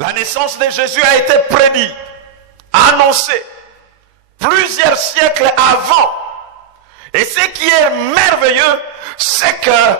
La naissance de Jésus a été prédite, annoncée, plusieurs siècles avant. Et ce qui est merveilleux, c'est que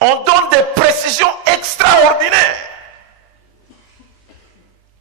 on donne des précisions extraordinaires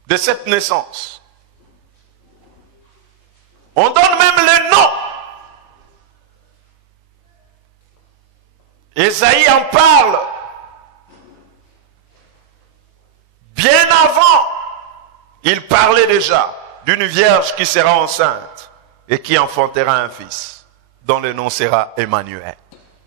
de cette naissance. On donne même le nom. Ésaïe en parle. Bien avant, il parlait déjà d'une vierge qui sera enceinte et qui enfantera un fils, dont le nom sera Emmanuel,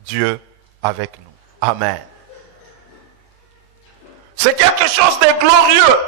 Dieu avec nous. Amen. C'est quelque chose de glorieux,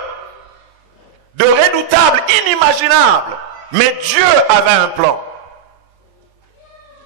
de redoutable, inimaginable. Mais Dieu avait un plan.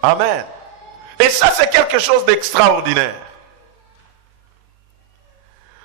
Amen. Et ça, c'est quelque chose d'extraordinaire.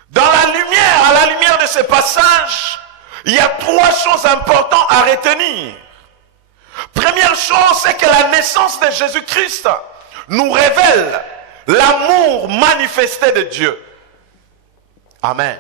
Dans la lumière, à la lumière de ce passage, il y a trois choses importantes à retenir. Première chose, c'est que la naissance de Jésus-Christ nous révèle l'amour manifesté de Dieu. Amen.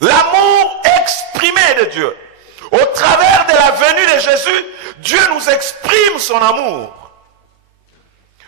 L'amour exprimé de Dieu. Au travers de la venue de Jésus, Dieu nous exprime son amour.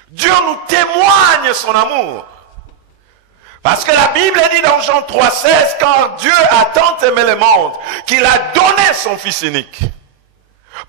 Dieu nous témoigne son amour. Parce que la Bible dit dans Jean 3,16, car Dieu a tant aimé le monde qu'il a donné son Fils unique.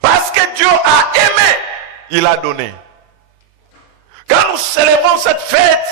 Parce que Dieu a aimé, il a donné. Quand nous célébrons cette fête,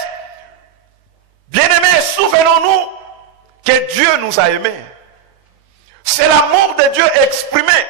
bien-aimés, souvenons-nous que Dieu nous a aimés. C'est l'amour de Dieu exprimé.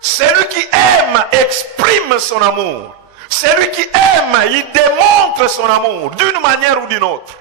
Celui qui aime exprime son amour. Celui qui aime, il démontre son amour d'une manière ou d'une autre.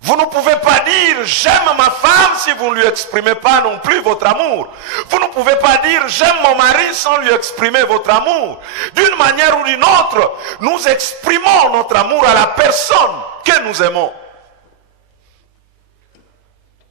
Vous ne pouvez pas dire j'aime ma femme si vous ne lui exprimez pas non plus votre amour. Vous ne pouvez pas dire j'aime mon mari sans lui exprimer votre amour. D'une manière ou d'une autre, nous exprimons notre amour à la personne que nous aimons.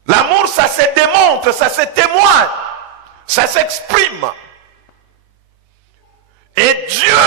L'amour, ça se démontre, ça se témoigne, ça s'exprime. Et Dieu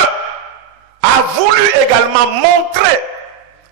a voulu également montrer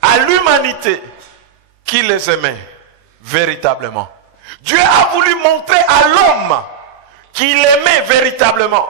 à l'humanité qu'il les aimait véritablement. Dieu a voulu montrer à l'homme qu'il l'aimait véritablement.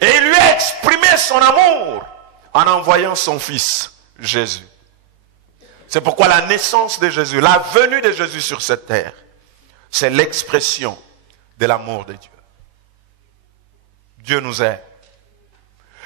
Et il lui a exprimé son amour en envoyant son Fils, Jésus. C'est pourquoi la naissance de Jésus, la venue de Jésus sur cette terre, c'est l'expression de l'amour de Dieu. Dieu nous aime.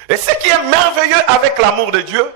Et ce qui est merveilleux avec l'amour de Dieu,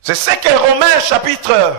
c'est ce que Romains chapitre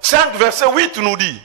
5 verset 8 nous dit.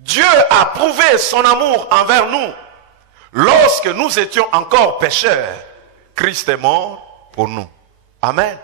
Dieu a prouvé son amour envers nous lorsque nous étions encore pécheurs. Christ est mort pour nous. Amen.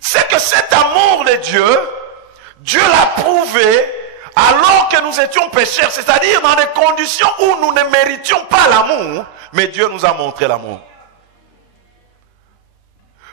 C'est que cet amour de Dieu, Dieu l'a prouvé alors que nous étions pécheurs, c'est-à-dire dans des conditions où nous ne méritions pas l'amour, mais Dieu nous a montré l'amour.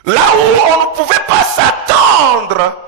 Là où on ne pouvait pas s'attendre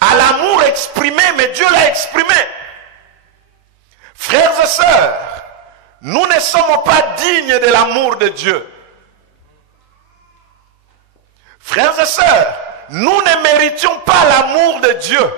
à l'amour exprimé, mais Dieu l'a exprimé. Frères et sœurs, nous ne sommes pas dignes de l'amour de Dieu. Frères et sœurs, nous ne méritions pas l'amour de Dieu.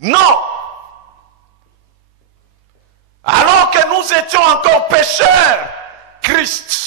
Non. Alors que nous étions encore pécheurs, Christ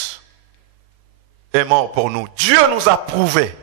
est mort pour nous. Dieu nous a prouvé.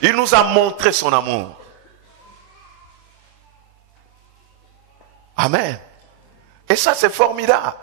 Il nous a montré son amour. Amen. Et ça, c'est formidable.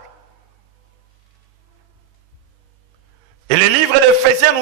Et le livre d'Éphésiens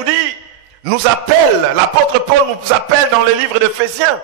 nous appelle, l'apôtre Paul nous appelle dans le livre d'Éphésiens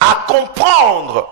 à comprendre.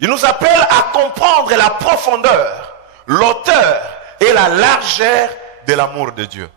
Il nous appelle à comprendre la profondeur, l'auteur et la largeur de l'amour de Dieu.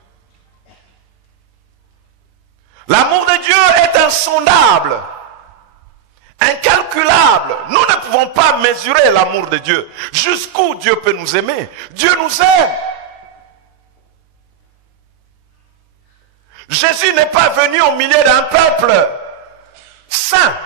L'amour de Dieu est insondable, incalculable. Nous ne pouvons pas mesurer l'amour de Dieu. Jusqu'où Dieu peut nous aimer. Dieu nous aime. Jésus n'est pas venu au milieu d'un peuple saint,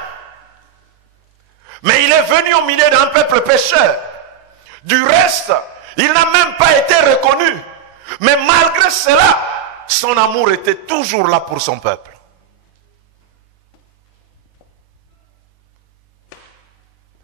mais il est venu au milieu d'un peuple pécheur. Du reste, il n'a même pas été reconnu. Mais malgré cela, son amour était toujours là pour son peuple.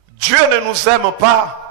Dieu ne nous aime pas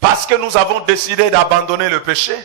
parce que nous avons décidé d'abandonner le péché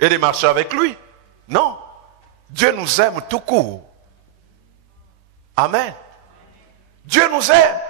et de marcher avec lui. Non. Dieu nous aime tout court. Amen. Dieu nous aime.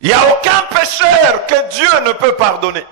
Il n'y a aucun pécheur que Dieu ne peut pardonner.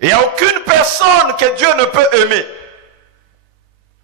Il n'y a aucune personne que Dieu ne peut aimer.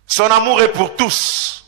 Son amour est pour tous.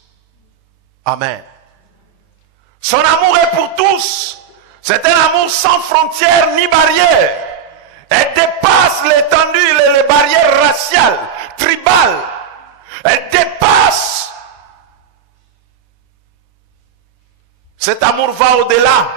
Amen. Son amour est pour tous. C'est un amour sans frontières ni barrières. Elle dépasse l'étendue, les barrières raciales, tribales. Elle dépasse. Cet amour va au-delà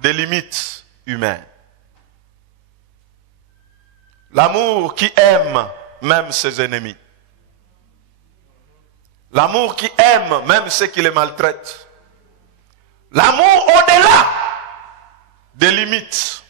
des limites humaines. L'amour qui aime même ses ennemis. L'amour qui aime même ceux qui les maltraitent. L'amour au-delà des limites.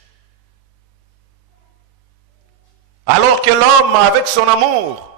Alors que l'homme, avec son amour,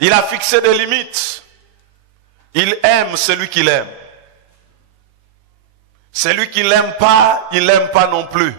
il a fixé des limites. Il aime celui qu'il aime. Celui qui ne l'aime pas, il ne l'aime pas non plus.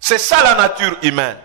C'est ça la nature humaine.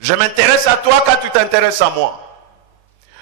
Je m'intéresse à toi quand tu t'intéresses à moi.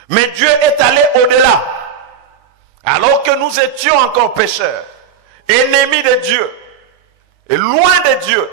Mais Dieu est allé au-delà. Alors que nous étions encore pécheurs, ennemis de Dieu, et loin de Dieu,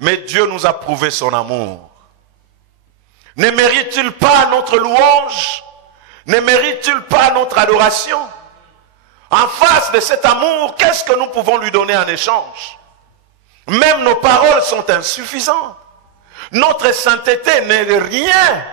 mais Dieu nous a prouvé son amour. Ne mérite-t-il pas notre louange? Ne mérite-t-il pas notre adoration? En face de cet amour, qu'est-ce que nous pouvons lui donner en échange? Même nos paroles sont insuffisantes. Notre sainteté n'est rien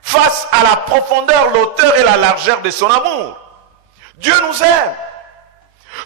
face à la profondeur, l'auteur et la largeur de son amour. Dieu nous aime.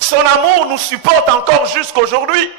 Son amour nous supporte encore jusqu'aujourd'hui.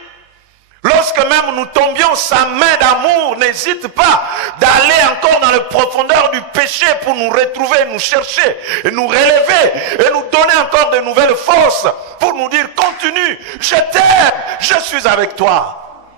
Lorsque même nous tombions, sa main d'amour n'hésite pas d'aller encore dans les profondeurs du péché pour nous retrouver, nous chercher, et nous relever, et nous donner encore de nouvelles forces pour nous dire, continue, je t'aime, je suis avec toi.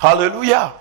Alléluia.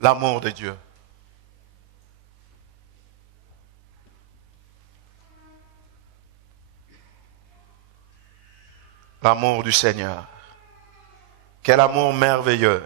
L'amour de Dieu. L'amour du Seigneur. Quel amour merveilleux.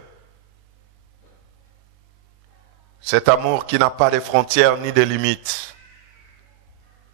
Cet amour qui n'a pas de frontières ni de limites.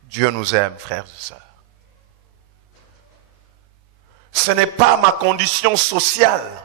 Dieu nous aime, frères et sœurs. Ce n'est pas ma condition sociale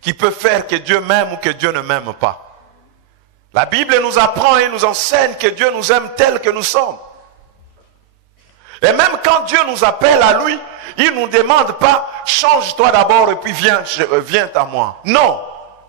qui peut faire que Dieu m'aime ou que Dieu ne m'aime pas. La Bible nous apprend et nous enseigne que Dieu nous aime tels que nous sommes. Et même quand Dieu nous appelle à lui, il ne nous demande pas, change-toi d'abord et puis viens à moi. Non,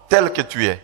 tel que tu es.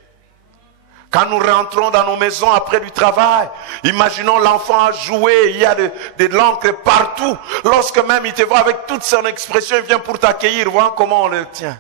Quand nous rentrons dans nos maisons après du travail, imaginons l'enfant jouer, il y a de l'encre partout. Lorsque même il te voit avec toute son expression, il vient pour t'accueillir, voir comment on le tient.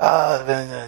Ah,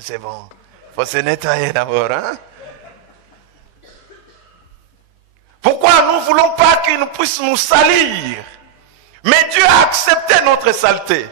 c'est bon. Il faut se nettoyer d'abord, hein? Pourquoi nous ne voulons pas qu'il puisse nous salir? Mais Dieu a accepté notre saleté.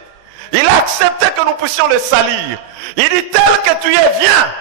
Il a accepté que nous puissions le salir. Il dit, tel que tu es, viens.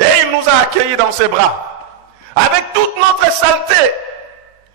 Et il nous a accueillis dans ses bras. Avec toute notre saleté,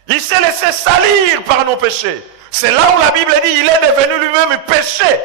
il s'est laissé salir par nos péchés. C'est là où la Bible dit, il est devenu lui-même péché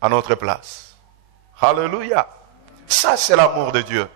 à notre place. Alléluia. Ça, c'est l'amour de Dieu.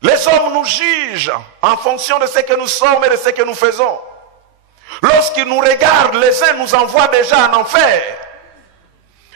Les hommes nous jugent en fonction de ce que nous sommes et de ce que nous faisons. Lorsqu'ils nous regardent, les uns nous envoient déjà en enfer.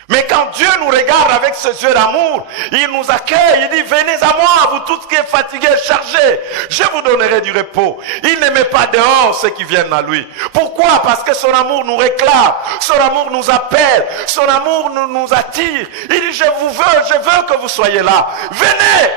Mais quand Dieu nous regarde avec ses yeux d'amour, il nous accueille, il dit, venez à moi, vous tous qui êtes fatigués, chargés, je vous donnerai du repos. Il ne met pas dehors ceux qui viennent à lui. Pourquoi? Parce que son amour nous réclame, son amour nous appelle, son amour nous attire. Il dit, je veux que vous soyez là. Venez!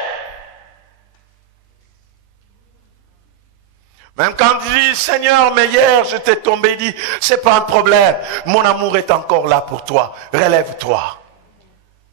Même quand il dit, Seigneur, mais hier je t'ai tombé, il dit, c'est pas un problème, mon amour est encore là pour toi, relève-toi.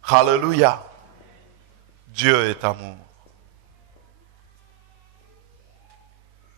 Alléluia. Dieu est amour.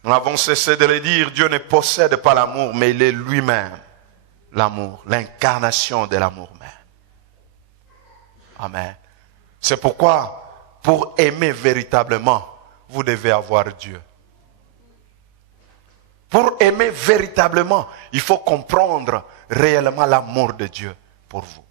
Nous avons cessé de le dire, Dieu ne possède pas l'amour, mais il est lui-même l'amour, l'incarnation de l'amour même. Amen. C'est pourquoi, pour aimer véritablement, vous devez avoir Dieu. Pour aimer véritablement, il faut comprendre réellement l'amour de Dieu pour vous.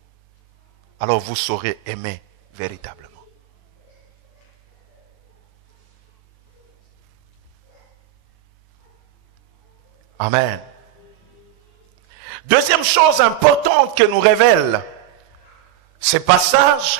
Alors vous saurez aimer véritablement. Amen. Deuxième chose importante que nous révèle ces passages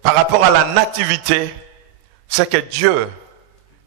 par rapport à la nativité, c'est que Dieu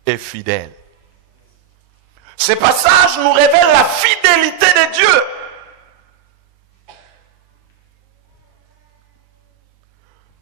est fidèle. Ces passages nous révèlent la fidélité de Dieu.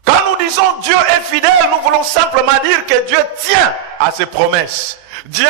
Quand nous disons Dieu est fidèle, nous voulons simplement dire que Dieu tient à ses promesses. Dieu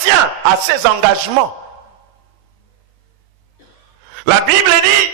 tient à ses engagements. La Bible dit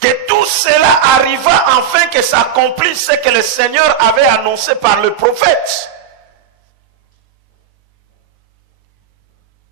que tout cela arriva afin que s'accomplisse ce que le Seigneur avait annoncé par le prophète.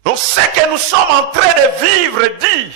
Donc ce que nous sommes en train de vivre dit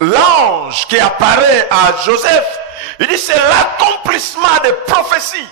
l'ange qui apparaît à Joseph, il dit c'est l'accomplissement des prophéties.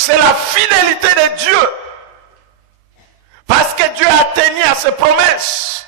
C'est la fidélité de Dieu. Parce que Dieu a tenu à ses promesses.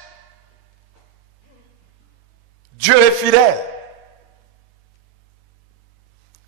Dieu est fidèle.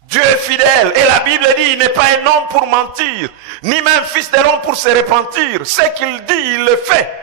Dieu est fidèle. Et la Bible dit, il n'est pas un homme pour mentir, ni même fils de l'homme pour se repentir. Ce qu'il dit, il le fait.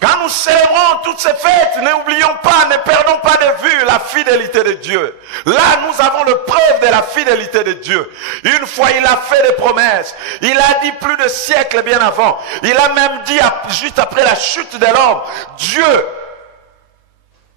Quand nous célébrons toutes ces fêtes, n'oublions pas, ne perdons pas de vue la fidélité de Dieu. Là, nous avons la preuve de la fidélité de Dieu. Une fois, il a fait des promesses. Il a dit plus de siècles bien avant. Il a même dit, juste après la chute de l'homme, Dieu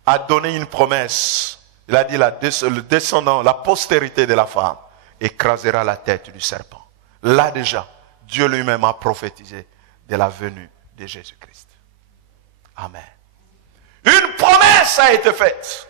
a donné une promesse. Il a dit, le descendant, la postérité de la femme écrasera la tête du serpent. Là déjà, Dieu lui-même a prophétisé de la venue de Jésus-Christ. Amen. Une promesse a été faite.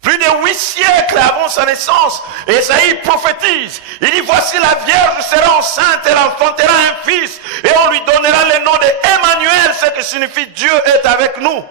Plus de 8 siècles avant sa naissance, Ésaïe prophétise. Il dit, voici la Vierge sera enceinte, elle enfantera un fils, et on lui donnera le nom d'Emmanuel, ce qui signifie Dieu est avec nous.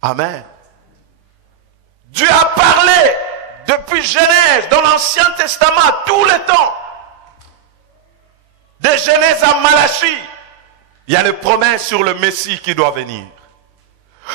Amen. Dieu a parlé depuis Genèse, dans l'Ancien Testament, tout le temps. De Genèse à Malachie. Il y a les promesses sur le Messie qui doit venir.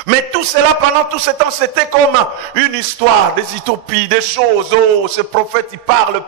Mais tout cela, pendant tout ce temps, c'était comme une histoire, des utopies, des choses. Oh, ce prophète, il parle.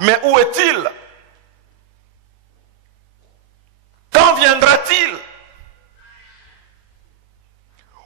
Mais où est-il? Quand viendra-t-il?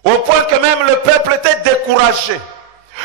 Au point que même le peuple était découragé.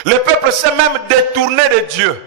Le peuple s'est même détourné de Dieu.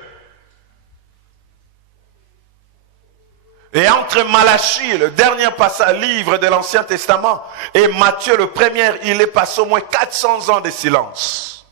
Et entre Malachie, le dernier livre de l'Ancien Testament, et Matthieu, le premier, il est passé au moins 400 ans de silence.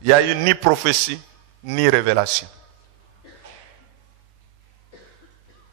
Il n'y a eu ni prophétie, ni révélation.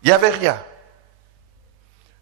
Il n'y avait rien.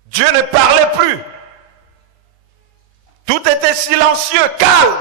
Dieu ne parlait plus. Tout était silencieux, calme.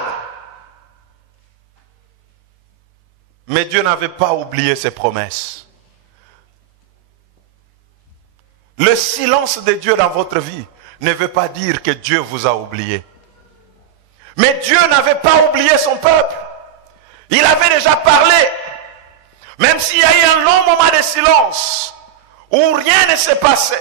Mais Dieu n'avait pas oublié ses promesses. Le silence de Dieu dans votre vie ne veut pas dire que Dieu vous a oublié. Mais Dieu n'avait pas oublié son peuple. Il avait déjà parlé. Même s'il y a eu un long moment de silence, où rien ne s'est passé,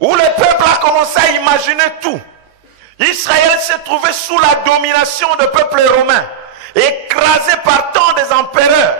où le peuple a commencé à imaginer tout. Israël s'est trouvé sous la domination du peuple romain, écrasé par tant des empereurs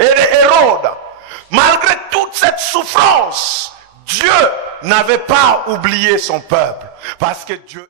et des Hérodes. Malgré toute cette souffrance, Dieu n'avait pas oublié son peuple, parce que Dieu